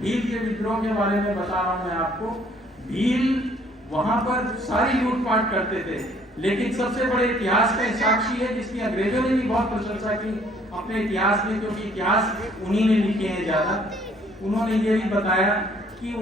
भील के विद्रोह के बारे में बता रहा हूं मैं आपको। भील वहां पर सारी लूटपाट करते थे, लेकिन सबसे बड़े इतिहास का साक्षी है जिसकी अंग्रेजों ने भी बहुत प्रशंसा की अपने इतिहास में, क्योंकि इतिहास उन्हीं ने लिखे हैं ज्यादा। उन्होंने ये भी बताया कि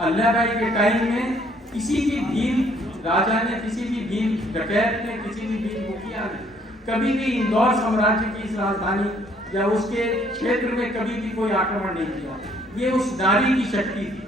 अल्लाहबाई के टाइम में किसी भी भील राजा ने, किसी भी भील डकैत ने, किसी भी भील मुखिया ने कभी भी इंदौर साम्राज्य की इस राजधानी या उसके क्षेत्र में कभी भी कोई आक्रमण नहीं किया। ये उस नारी की शक्ति थी,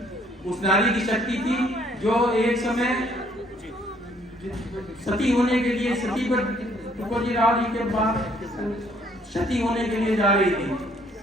उस नारी की शक्ति थी जो एक समय सती होने के लिए, सती पर तुकोजीराव जी के बाद सती होने के लिए जा रही थी,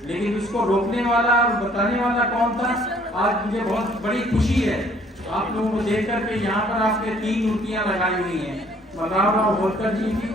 लेकिन उसको रोकने वाला और बताने वाला कौन था? आज मुझे बहुत बड़ी खुशी है आप लोगों को देख करके यहाँ पर आपके 3 मूर्तियां लगाई हुई हैं, मल्हारराव होलकर जी की,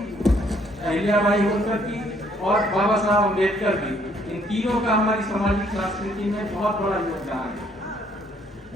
अहिल्याबाई होलकर की और बाबा साहब अम्बेडकर की। इन तीनों का हमारी सामाजिक संस्कृति में बहुत बड़ा योगदान है।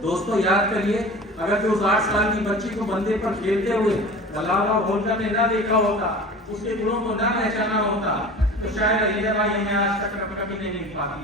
दोस्तों याद करिए, अगर जो 8 साल की बच्ची को बंदे पर खेलते हुए मल्हारराव होलकर ने न देखा होता, उसके गुणों को न पहचाना होता, तो शायद अहिल्याबाई हमें आज तक कभी नहीं मिल पाती।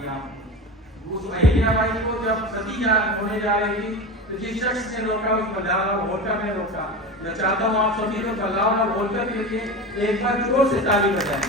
उस अहिल्याबाई को जब सती होने जा रही थी तो जिस शख्स ने रोका उस मल्हारराव होलकर ने रोका। मैं चाहता हूँ आप सभी लोग मल्हारराव होलकर के लिए एक बार जोर से ताली बजाएं।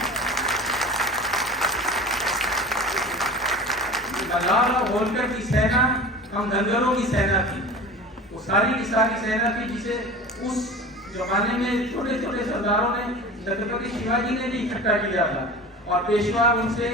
मल्हारराव होलकर की सेना हम धनगरों की सेना थी, वो सारी की सारी सेना थी जिसे उस जमाने में छोटे छोटे सरदारों ने, छत्रपति शिवाजी ने भी इकट्ठा किया था। और पेशवा उनसे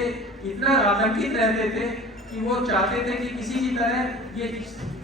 इतना आतंकित रहते थे कि वो चाहते थे कि किसी भी तरह ये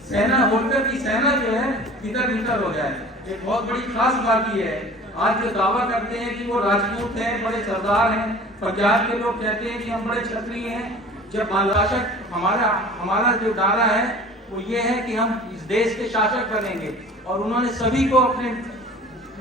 सेना, होलकर की सेना जो है इधर उधर हो जाए। एक बहुत बड़ी खास बात ये है, आज जो दावा करते हैं कि वो राजपूत हैं, बड़े सरदार हैं, पंजाब के लोग कहते हैं कि हम बड़े क्षत्रिय हैं, जब शासक हमारा जो नारा है वो ये है कि हम इस देश के शासक बनेंगे। और उन्होंने सभी को अपने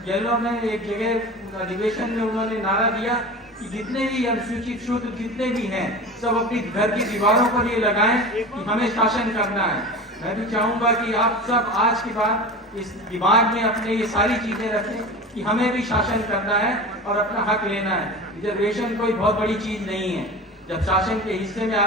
जेलों में एक जगह अधिवेशन में उन्होंने नारा दिया कि जितने भी अनुसूचित शूद्र जितने भी हैं सब अपनी घर की दीवारों पर ये लगाएं कि हमें शासन करना है। मैं भी चाहूंगा कि आप सब आज के बाद इस दिमाग में अपने ये सारी चीजें रखें कि हमें भी शासन करना है और अपना हक लेना है। रिजर्वेशन कोई बहुत बड़ी चीज नहीं है। जब शासन के हिस्से में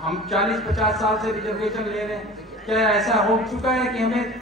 हम 40-50 साल से रिजर्वेशन ले रहे हैं, क्या ऐसा हो चुका है कि हमें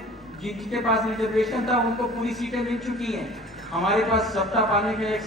जिनके पास रिजर्वेशन था उनको पूरी सीटें मिल चुकी हैं? हमारे पास सत्ता पाने का एक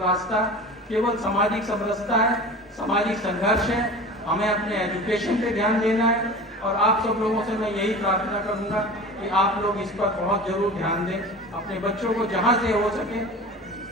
रास्ता केवल सामाजिक समरसता है, सामाजिक संघर्ष है। हमें अपने एजुकेशन पे ध्यान देना है और आप सब लोगों से मैं यही प्रार्थना करूंगा कि आप लोग इस पर बहुत जरूर ध्यान दें, अपने बच्चों को जहां से हो सके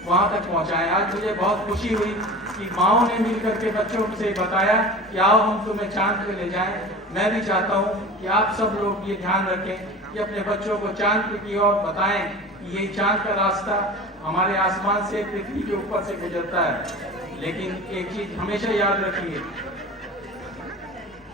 वहां तक पहुंचाएं। आज मुझे बहुत खुशी हुई कि माओ ने मिलकर के बच्चों से बताया कि आओ हम तुम्हें चांद पे ले जाएं। मैं भी चाहता हूं कि आप सब लोग ये ध्यान रखें कि अपने बच्चों को चांद की ओर बताएं कि ये चांद का रास्ता हमारे आसमान से, पृथ्वी के ऊपर से गुजरता है। लेकिन एक चीज हमेशा याद रखिए,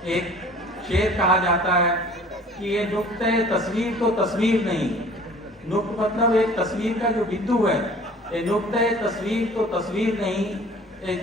एक शेर कहा जाता है कि ये नुक्ते तस्वीर तो तस्वीर नहीं, नुक्त मतलब एक तस्वीर का जो बिंदु है, ये नुक्ते तस्वीर तो तस्वीर नहीं, एक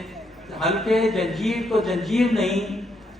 हल्के जंजीर तो जंजीर नहीं,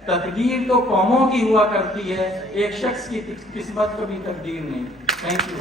तकदीर तो कौमों की हुआ करती है, एक शख्स की किस्मत कभी तकदीर नहीं। Thank you.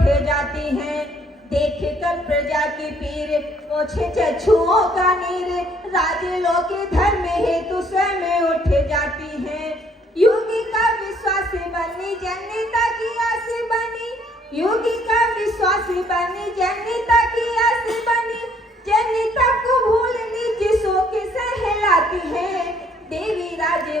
जाती हैं देख कर प्रजा की पीर, पोछे चछुओं का नीर, राजे के धर्म हेतु स्वयं उठ जाती हैं। योगी का विश्वास बनी जनता की आस बनी, योगी का विश्वास बनी जनता की आस बनी, जनता को भूलनी जिसों के सहलाती है। देवी राजे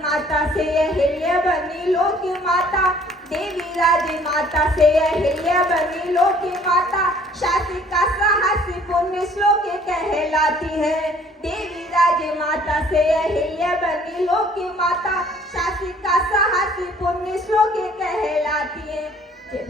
माता से अहिल्या बनी लोक माता, देवी राजे माता से अहिल्या बनी लोक माता, शासिका साहसी पुण्य श्लोक कहलाती है। देवी राजे माता से अहिल्या बनी लोक माता, शासिका साहसी पुण्य श्लोक कहलाती है।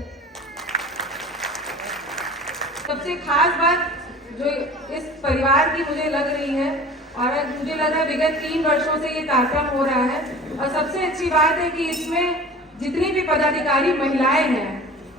सबसे खास बात जो इस परिवार की मुझे लग रही है, और मुझे लग रहा है विगत 3 वर्षों से ये कार्यक्रम हो रहा है, और सबसे अच्छी बात है कि इसमें जितनी भी पदाधिकारी महिलाएं हैं,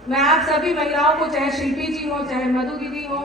मैं आप सभी महिलाओं को, चाहे शिल्पी जी हो, चाहे मधु दीदी हो,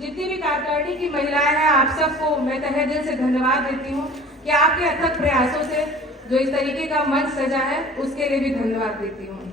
जितनी भी कार्यकारिणी की महिलाएं हैं, आप सबको मैं तहे दिल से धन्यवाद देती हूँ कि आपके अथक प्रयासों से जो इस तरीके का मंच सजा है उसके लिए भी धन्यवाद देती हूँ।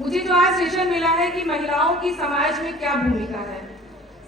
मुझे जो आज सेशन मिला है कि महिलाओं की समाज में क्या भूमिका है,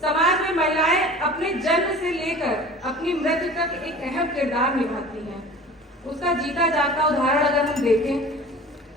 समाज में महिलाएं अपने जन्म से लेकर अपनी मृत्यु तक एक अहम किरदार निभाती हैं। उसका जीता जागता उदाहरण अगर हम देखें,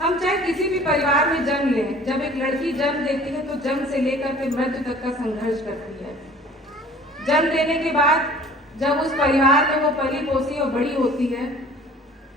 हम चाहे किसी भी परिवार में जन्म लें, जब एक लड़की जन्म लेती है तो जन्म से लेकर के मृत्यु तक का संघर्ष करती है। जन्म लेने के बाद जब उस परिवार में वो पली पोसी और बड़ी होती है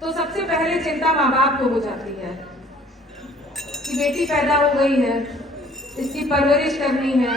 तो सबसे पहले चिंता माँ बाप को हो जाती है कि बेटी पैदा हो गई है, इसकी परवरिश करनी है।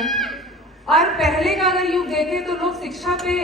और पहले का अगर युग देखें तो लोग शिक्षा पे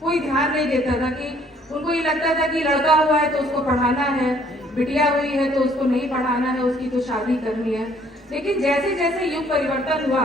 कोई ध्यान नहीं देता था, कि उनको ये लगता था कि लड़का हुआ है तो उसको पढ़ाना है, बिटिया हुई है तो उसको नहीं पढ़ाना है, उसकी तो शादी करनी है। लेकिन जैसे जैसे युग परिवर्तन हुआ,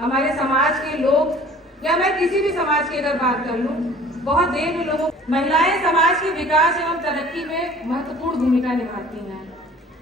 हमारे समाज के लोग, या मैं किसी भी समाज की अगर बात कर लूं, बहुत देर में लोगों, महिलाएं समाज के विकास एवं तरक्की में महत्वपूर्ण भूमिका निभाती हैं।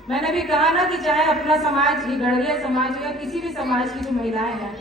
मैंने भी कहा ना कि चाहे अपना समाज, ये गढ़िया समाज या किसी भी समाज की जो महिलाएं हैं,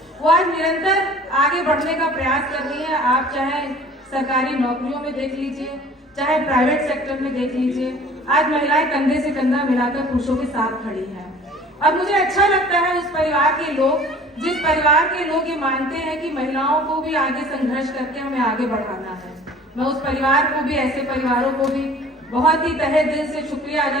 वो आज निरंतर आगे बढ़ने का प्रयास कर रही है। आप चाहे सरकारी नौकरियों में देख लीजिए, चाहे प्राइवेट सेक्टर में देख लीजिए, आज महिलाएं कंधे से कंधा मिलाकर पुरुषों के साथ खड़ी हैं। और मुझे अच्छा लगता है उस परिवार के लोग, जिस परिवार के लोग ये मानते हैं कि महिलाओं को भी आगे संघर्ष करके हमें आगे बढ़ाना है। मैं उस परिवार को भी, ऐसे परिवारों को भी बहुत ही तहे दिल से शुक्रिया अदा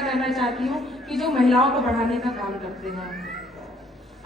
करना चाहती हूँ कि जो महिलाओं को बढ़ाने का काम करते हैं।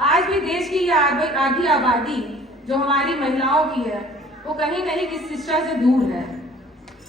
आज भी देश की ये आधी आबादी जो हमारी महिलाओं की है, वो कहीं नहीं किस शिक्षा से दूर है।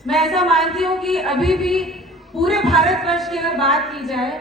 मैं ऐसा मानती हूँ कि अभी भी पूरे भारतवर्ष की अगर बात की जाए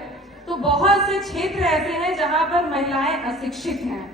तो बहुत से क्षेत्र ऐसे हैं जहां पर महिलाएं अशिक्षित हैं,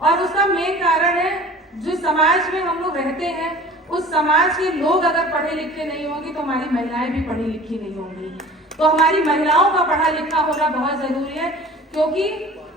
और उसका मेन कारण है जो समाज में हम लोग रहते हैं, उस समाज के लोग अगर पढ़े लिखे नहीं होंगे तो हमारी महिलाएं भी पढ़ी लिखी नहीं होंगी। तो हमारी महिलाओं का पढ़ा लिखा होना बहुत जरूरी है, क्योंकि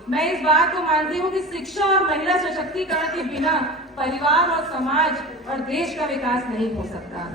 मैं इस बात को मानती हूँ कि शिक्षा और महिला सशक्तिकरण के बिना परिवार और समाज और देश का विकास नहीं हो सकता।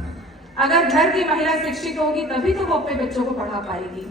अगर घर की महिला शिक्षित होगी तभी तो वो अपने बच्चों को पढ़ा पाएगी,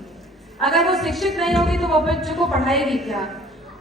अगर वो शिक्षित नहीं होगी तो वो बच्चों को पढ़ाएगी क्या।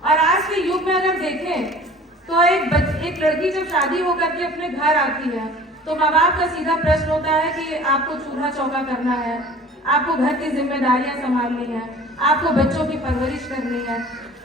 और आज के युग में अगर देखें तो एक लड़की जब शादी होकर के अपने घर आती है तो माँ बाप का सीधा प्रश्न होता है कि आपको चूल्हा चौका करना है, आपको घर की जिम्मेदारियां संभालनी है, आपको बच्चों की परवरिश करनी है।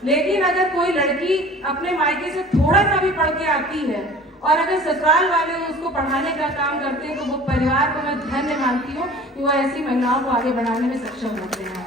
लेकिन अगर कोई लड़की अपने मायके से थोड़ा सा भी पढ़ के आती है और अगर ससुराल वाले उसको पढ़ाने का काम करते हैं तो वो परिवार को मैं धन्य मानती हूँ कि वो ऐसी महिलाओं को आगे बढ़ाने में सक्षम होते हैं।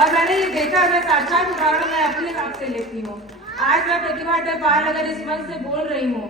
और मैंने ये देखा, मैं साक्षात उदाहरण मैं अपने हाथ से लेती हूँ। आज मैं प्रतिभा अटल अगर इस मंच से बोल रही हूँ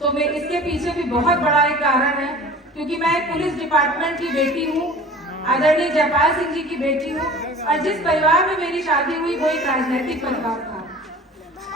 तो मैं इसके पीछे भी बहुत बड़ा एक कारण है, क्योंकि मैं एक पुलिस डिपार्टमेंट की बेटी हूँ, आदरणीय जयपाल सिंह जी की बेटी हूँ, और जिस परिवार में मेरी शादी हुई वो एक राजनीतिक परिवार था।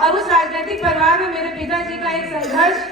और उस राजनीतिक परिवार में मेरे पिताजी का एक संघर्ष,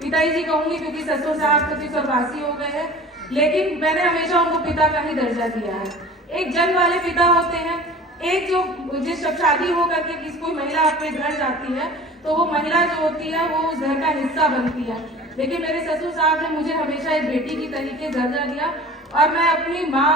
पिताजी जी कहूंगी क्योंकि ससुर साहब तो स्वर्गवासी हो गए हैं, लेकिन मैंने हमेशा उनको पिता का ही दर्जा दिया है। एक जन्म वाले पिता होते हैं, एक जो जिस शादी हो करके किसी कोई महिला अपने घर जाती है तो वो महिला जो होती है वो उस घर का हिस्सा बनती है। लेकिन मेरे ससुर साहब ने मुझे हमेशा एक बेटी की तरीके दर्जा दिया, और मैं अपनी माँ,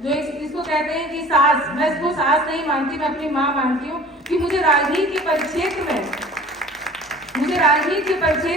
जो इसको कहते हैं कि सास, मैं इसको सास नहीं मानती, मैं अपनी माँ मानती हूँ कि मुझे राजनीति के परिक्षेत्र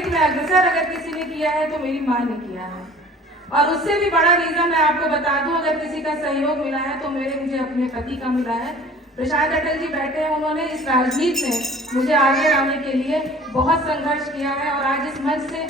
में अग्रसर अगर किसी ने किया है तो मेरी माँ ने किया है। और उससे भी बड़ा रीजन मैं आपको बता दूं, अगर किसी का सहयोग मिला है तो मुझे अपने पति का मिला है। प्रशांत अटल जी बैठे हैं, उन्होंने इस राजनीति में मुझे आगे लाने के लिए बहुत संघर्ष किया है, और आज इस मंच से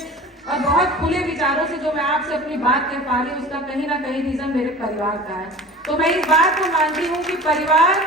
और बहुत खुले विचारों से जो मैं आपसे अपनी बात कह पा रही हूँ उसका कहीं ना कहीं रीजन मेरे परिवार का है। तो मैं इस बात को मानती हूँ कि परिवार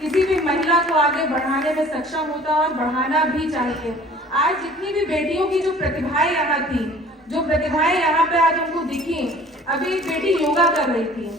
किसी भी महिला को आगे बढ़ाने में सक्षम होता है और बढ़ाना भी चाहिए। आज जितनी भी बेटियों की जो प्रतिभाएं यहाँ थी, जो प्रतिभाएं यहाँ पे आज हमको दिखी, अभी एक बेटी योगा कर रही थी,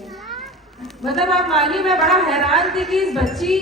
मतलब आप मानिए मैं बड़ा हैरान थी कि इस बच्ची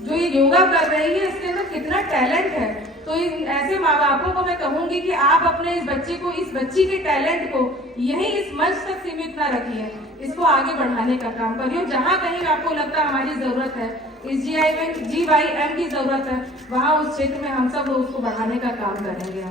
जो ये योगा कर रही है इसके अंदर कितना टैलेंट है। तो ऐसे माँ बापों को मैं कहूंगी कि आप अपने इस बच्ची के टैलेंट को यही इस मंच तक सीमित ना रखिए, इसको आगे बढ़ाने का काम करिए। जहाँ कहीं आपको लगता है हमारी जरूरत है, इस GYM की जरूरत है, वहाँ उस क्षेत्र में हम सब उसको बढ़ाने का काम करेंगे।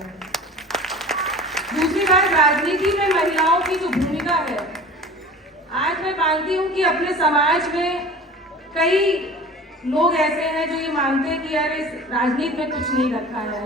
दूसरी बात, राजनीति में महिलाओं की जो भूमिका है, आज मैं मानती हूँ कि अपने समाज में कई लोग ऐसे हैं जो ये मानते हैं कि यार इस राजनीति में कुछ नहीं रखा है,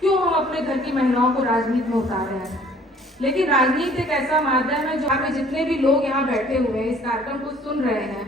क्यों हम अपने घर की महिलाओं को राजनीति में उतारे हैं। लेकिन राजनीति एक ऐसा माध्यम है जो जितने भी लोग यहाँ बैठे हुए हैं इस कार्यक्रम को सुन रहे हैं,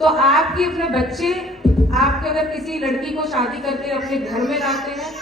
तो आपके अपने बच्चे, आपके अगर किसी लड़की को शादी करके अपने घर में लाते हैं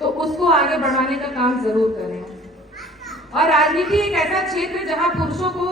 तो उसको आगे बढ़ाने का काम जरूर करें। और राजनीति एक ऐसा क्षेत्र जहाँ पुरुषों को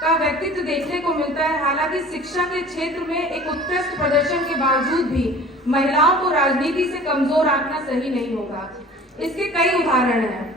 का व्यक्तित्व देखने को मिलता है। हालांकि शिक्षा के क्षेत्र में एक उत्कृष्ट प्रदर्शन के बावजूद भी महिलाओं को राजनीति से कमजोर आंकना सही नहीं होगा। इसके कई उदाहरण हैं।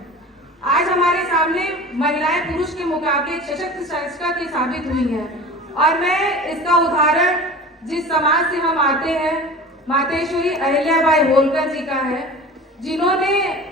आज हमारे सामने महिलाएं पुरुष के मुकाबले सशक्त शासिका की साबित हुई हैं, और मैं इसका उदाहरण जिस समाज से हम आते हैं, मातेश्वरी अहिल्याबाई होलकर जी का है, जिन्होंने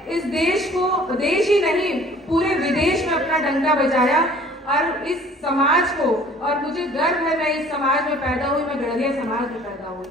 इस देश को, देश ही नहीं पूरे विदेश में अपना डंका बजाया और इस समाज को, और मुझे गर्व है मैं इस समाज में पैदा हुई, मैं गढ़िया समाज में पैदा हुई।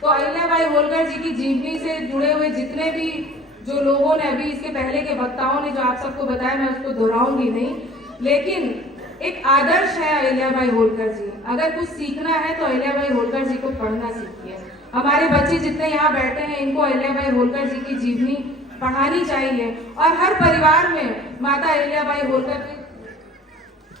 तो अहिल्याबाई होलकर जी की जीवनी से जुड़े हुए जितने भी जो लोगों ने, अभी इसके पहले के वक्ताओं ने जो आप सबको बताया, मैं उसको दोहराऊंगी नहीं, लेकिन एक आदर्श है अहिल्याबाई होलकर जी। अगर कुछ सीखना है तो अहिल्याबाई होलकर जी को पढ़ना सीखिए। हमारे बच्चे जितने यहाँ बैठे हैं, इनको अहिल्याबाई होलकर जी की जीवनी पढ़ानी चाहिए, और हर परिवार में माता अहिल्याबाई होलकर के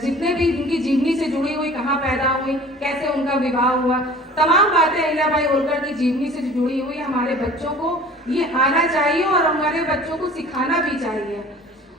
जितने भी उनकी जीवनी से जुड़ी हुई, कहाँ पैदा हुई, कैसे उनका विवाह हुआ, तमाम बातें अहिल्याबाई होलकर की जीवनी से जुड़ी हुई हमारे बच्चों को ये आना चाहिए और हमारे बच्चों को सिखाना भी चाहिए।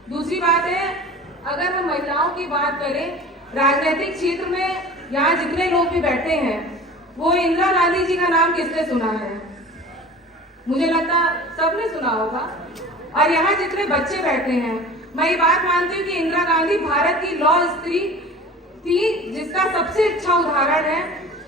दूसरी बात है, अगर हम महिलाओं की बात करें, राजनीतिक क्षेत्र में यहाँ जितने लोग भी बैठे हैं, वो इंदिरा गांधी जी का नाम किसने सुना है? मुझे लगता सबने सुना होगा। और यहाँ जितने बच्चे बैठे हैं, मैं ये बात मानती हूँ कि इंदिरा गांधी भारत की लौ स्त्री थी, जिसका सबसे अच्छा उदाहरण है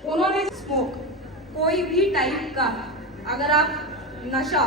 उन्होंने स्मोक, कोई भी टाइप का अगर आप नशा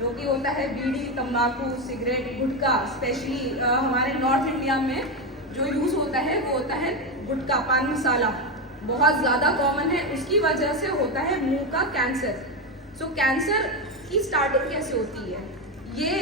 जो कि होता है बीड़ी, तंबाकू, सिगरेट, गुटखा, स्पेशली हमारे नॉर्थ इंडिया में जो यूज़ होता है वो होता है गुटखा, पान मसाला, बहुत ज़्यादा कॉमन है। उसकी वजह से होता है मुंह का कैंसर। सो कैंसर की स्टार्टिंग कैसे होती है, ये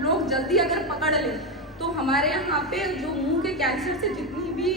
लोग जल्दी अगर पकड़ लें तो हमारे यहाँ पे जो मुंह के कैंसर से जितनी भी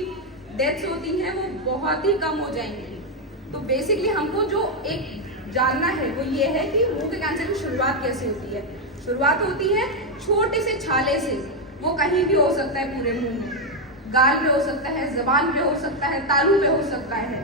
डेथ्स होती हैं वो बहुत ही कम हो जाएंगी। तो बेसिकली हमको जो एक जानना है वो ये है कि मुंह के कैंसर की शुरुआत कैसे होती है। शुरुआत होती है छोटे से छाले से, वो कहीं भी हो सकता है, पूरे मुंह में, गाल पे हो सकता है, जबान पे हो सकता है, तालू पे हो सकता है,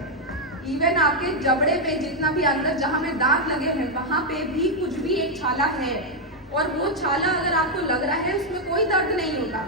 इवन आपके जबड़े पे जितना भी अंदर जहाँ में दांत लगे हैं वहाँ पे भी कुछ भी एक छाला है, और वो छाला अगर आपको लग रहा है उसमें कोई दर्द नहीं होता।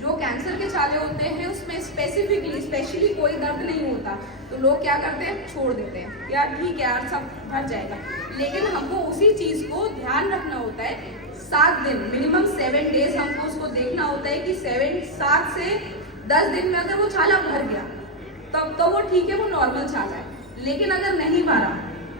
जो कैंसर के छाले होते हैं उसमें स्पेशली कोई दर्द नहीं होता, तो लोग क्या करते हैं, छोड़ देते हैं, यार ठीक है यार सब भर जाएगा। लेकिन हमको उसी चीज़ को ध्यान रखना होता है, 7 दिन मिनिमम 7 डेज हमको उसको देखना होता है कि 7 से 10 दिन में अगर वो छाला भर गया तब तो वो ठीक है, वो नॉर्मल छाला है। लेकिन अगर नहीं भरा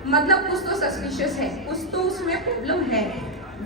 मतलब कुछ तो सस्पिशियस है, कुछ तो उसमें प्रॉब्लम है,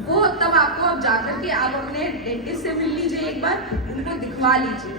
वो तब आपको अब जाकर के आप अपने डेंटिस्ट से मिल लीजिए, एक बार उनको दिखवा लीजिए,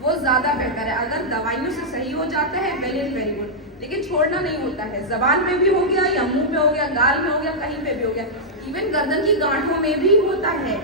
वो ज़्यादा बेहतर है। अगर दवाइयों से सही हो जाता है वेल एंड वेरी गुड, लेकिन छोड़ना नहीं होता है। जबान में भी हो गया या मुंह पे हो गया, गाल में हो गया, कहीं पे भी हो गया, इवन गर्दन की गांठों में भी होता है।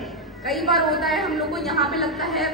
कई बार होता है हम लोग को यहाँ पे लगता है,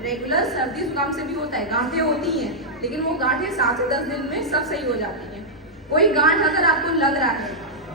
रेगुलर सर्दी जुकाम से भी होता है, गांठें होती हैं, लेकिन वो गांठें 7 से 10 दिन में सब सही हो जाती हैं। कोई गांठ अगर आपको लग रहा है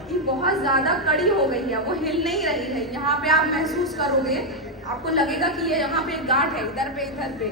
कि बहुत ज़्यादा कड़ी हो गई है, वो हिल नहीं रही है, यहाँ पे आप महसूस करोगे, आपको लगेगा कि ये यहाँ पे एक गांठ है, इधर पे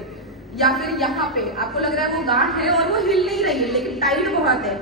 या फिर यहाँ पे आपको लग रहा है वो गांठ है और वो हिल नहीं रही है, लेकिन टाइट बहुत है,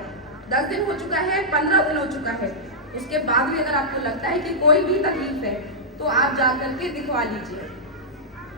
10 दिन हो चुका है, 15 दिन हो चुका है, उसके बाद भी अगर आपको लगता है कि कोई भी तकलीफ है तो आप जा करके दिखवा लीजिए।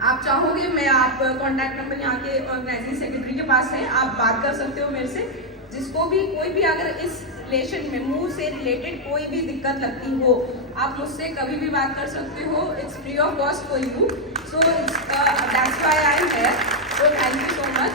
आप चाहोगे, मैं आप कॉन्टैक्ट नंबर यहाँ के ऑर्गेनाइजिंग सेक्रेटरी के पास है, आप बात कर सकते हो मेरे से। जिसको भी कोई भी अगर इस रिलेशन में मुंह से रिलेटेड कोई भी दिक्कत लगती हो, आप मुझसे कभी भी बात कर सकते हो। It's free of cost for you, so that's why I am here, so thank you so much.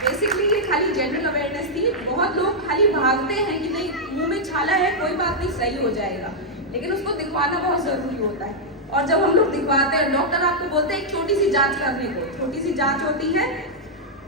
Basically ये खाली जनरल अवेयरनेस थी। बहुत लोग खाली भागते हैं कि नहीं मुंह में छाला है, कोई बात नहीं, सही हो जाएगा, लेकिन उसको दिखवाना बहुत ज़रूरी होता है। और जब हम लोग दिखवाते हैं, डॉक्टर आपको बोलते हैं एक छोटी सी जांच करने को, छोटी सी जांच होती है,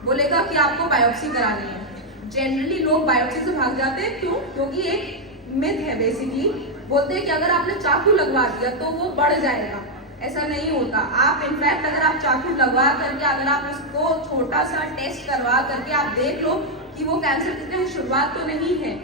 बोलेगा कि आपको बायोप्सी करानी है। जनरली लोग बायोप्सी से भाग जाते हैं, क्यों? क्योंकि एक मिथ है, बेसिकली बोलते हैं कि अगर आपने चाकू लगवा दिया तो वो बढ़ जाएगा। ऐसा नहीं होता। आप इनफैक्ट अगर आप चाकू लगवा करके अगर आप उसको छोटा सा टेस्ट करवा करके आप देख लो कि वो कैंसर कितने शुरुआत तो नहीं है,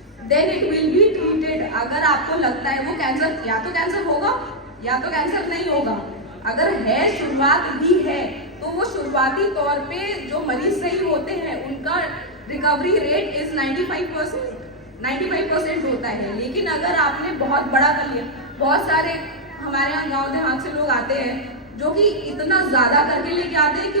then it will be treated. अगर आपको लगता है वो कैंसर, या तो कैंसर होगा या तो कैंसर नहीं होगा। अगर है, शुरुआत भी है, तो वो शुरुआती तौर पे जो मरीज सही होते हैं उनका रिकवरी रेट इज 95% होता है। लेकिन अगर आपने बहुत बड़ा कर लिया, बहुत सारे हमारे यहाँ गाँव देहात से लोग आते हैं, जो कि इतना ज्यादा करके लेके आते हैं कि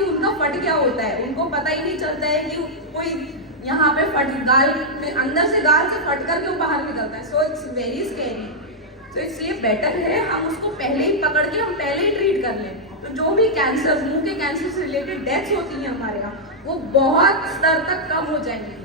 उनका फट क्या होता है उनको पता ही नहीं चलता है कि कोई यहाँ पे फट गाल में अंदर से गाल से फट कर क्यों बाहर निकलता है। So it's very scary. तो इसलिए बेटर है हम उसको पहले ही पकड़ के हम पहले ही ट्रीट कर लें। तो जो भी कैंसर, मुंह के कैंसर से रिलेटेड डेथ्स होती हैं हमारे यहाँ, वो बहुत स्तर तक कम हो जाएंगी।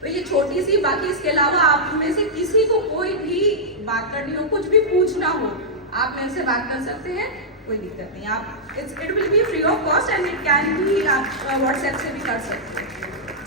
तो ये छोटी सी, बाकी इसके अलावा आप में से किसी को कोई भी बात करनी हो, कुछ भी पूछना हो, आप मेरे से बात कर सकते हैं, कोई दिक्कत नहीं। आप it will B free of cost and it can be, आप व्हाट्सएप से भी कर सकते हैं।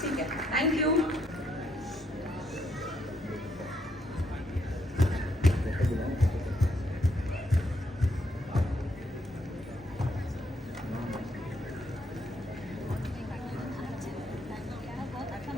ठीक है, thank you.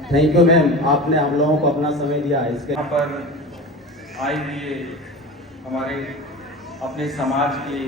Thank you ma'am, आपने हम लोगों को अपना समय दिया। इसके यहाँ पर आए हुए हमारे अपने समाज के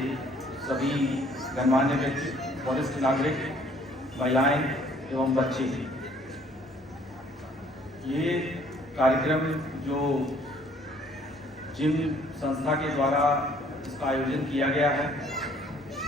सभी गणमान्य व्यक्ति, वरिष्ठ नागरिक, महिलाएं एवं बच्चे, ये कार्यक्रम जो जिम संस्था के द्वारा इसका आयोजन किया गया है,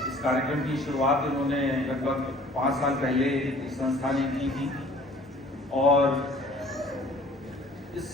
इस कार्यक्रम की शुरुआत इन्होंने लगभग 5 साल पहले इस संस्था ने की थी। और इस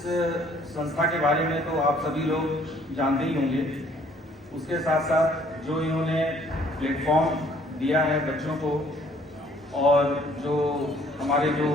संस्था के बारे में तो आप सभी लोग जानते ही होंगे। उसके साथ साथ जो इन्होंने प्लेटफॉर्म दिया है बच्चों को, और जो हमारे जो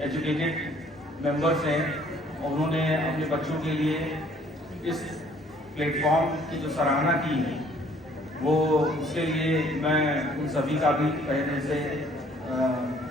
एजुकेटेड मेंबर्स हैं, उन्होंने अपने बच्चों के लिए इस प्लेटफॉर्म की जो सराहना की है, वो उसके लिए मैं उन सभी का भी पहले से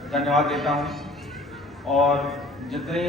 धन्यवाद देता हूं। और जितने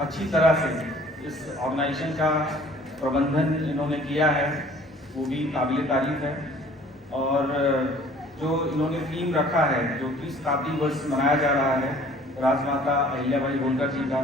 अच्छी तरह से इस ऑर्गेनाइजेशन का प्रबंधन इन्होंने किया है, वो भी काबिल तारीफ है। और जो इन्होंने थीम रखा है, जो 30 शताब्दी वर्ष मनाया जा रहा है राजमाता अहिल्याबाई होलकर जी का,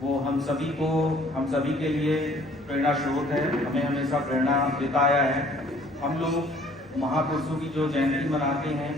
वो हम सभी के लिए प्रेरणा स्रोत है, हमें हमेशा प्रेरणा देता आया है। हम लोग महापुरुषों की जो जयंती मनाते हैं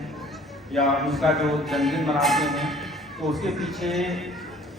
या उनका जो जन्मदिन मनाते हैं, तो उसके पीछे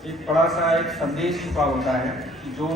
एक बड़ा सा एक संदेश छुपा होता है कि जो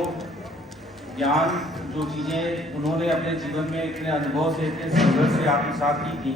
ज्ञान, जो चीज़ें उन्होंने अपने जीवन में इतने अनुभव से, इतने संघर्ष से आत्मसात की थी,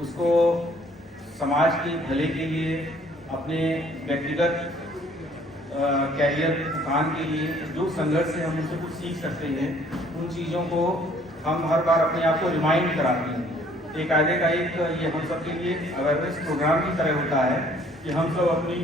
उसको समाज के भले के लिए, अपने व्यक्तिगत कैरियर उत्थान के लिए जो संघर्ष से हम उनसे कुछ सीख सकते हैं, उन चीज़ों को हम हर बार अपने आप को रिमाइंड कराते हैं। एक कायदे का एक ये हम सब के लिए अवेयरनेस प्रोग्राम की तरह होता है कि हम सब अपनी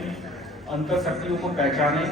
अंतर शक्तियों को पहचानें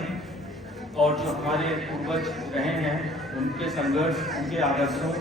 और जो हमारे पूर्वज रहे हैं, उनके संघर्ष, उनके आदर्शों,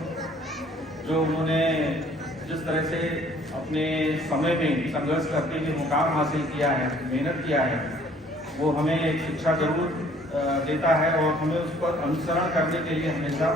जो उन्होंने जिस तरह से अपने समय में संघर्ष करते हुए मुकाम हासिल किया है, मेहनत किया है, वो हमें एक शिक्षा जरूर देता है और हमें उस पर अनुसरण करने के लिए हमेशा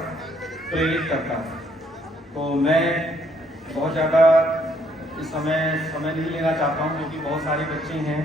प्रेरित करता है। तो मैं बहुत ज़्यादा इस समय नहीं लेना चाहता हूँ, क्योंकि बहुत सारे बच्चे हैं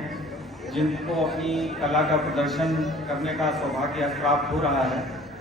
जिनको अपनी कला का प्रदर्शन करने का सौभाग्य आज प्राप्त हो रहा है,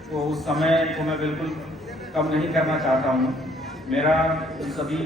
तो उस समय को मैं बिल्कुल कम नहीं करना चाहता हूँ। मेरा उन सभी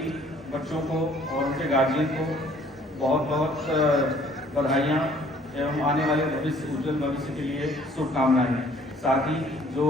बच्चों को और उनके गार्जियन को बहुत बहुत बधाइयाँ एवं आने वाले भविष्य, उज्जवल भविष्य के लिए शुभकामनाएँ। साथ ही जो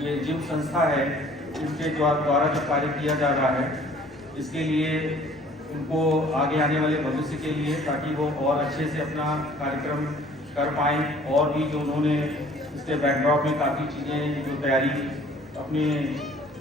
ये जिम संस्था है, इनके द्वारा जो कार्य किया जा रहा है, इसके लिए उनको आगे आने वाले भविष्य के लिए, ताकि वो और अच्छे से अपना कार्यक्रम कर पाएँ, और भी जो उन्होंने इसके बैकड्रॉप में काफ़ी चीज़ें जो तैयारी अपने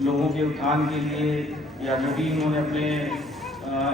लोगों के उत्थान के लिए या जो भी उन्होंने अपने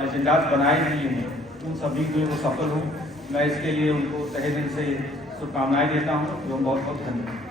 एजेंडाज बनाए हुए हैं, उन सभी में वो सफल हों। मैं इसके लिए उनको तहे दिल से शुभकामनाएँ देता हूँ एवं बहुत बहुत धन्यवाद।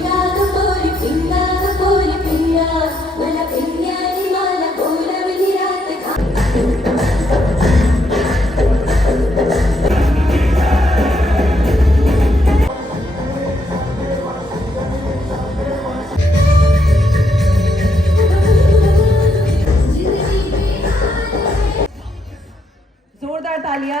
जोरदार तालियां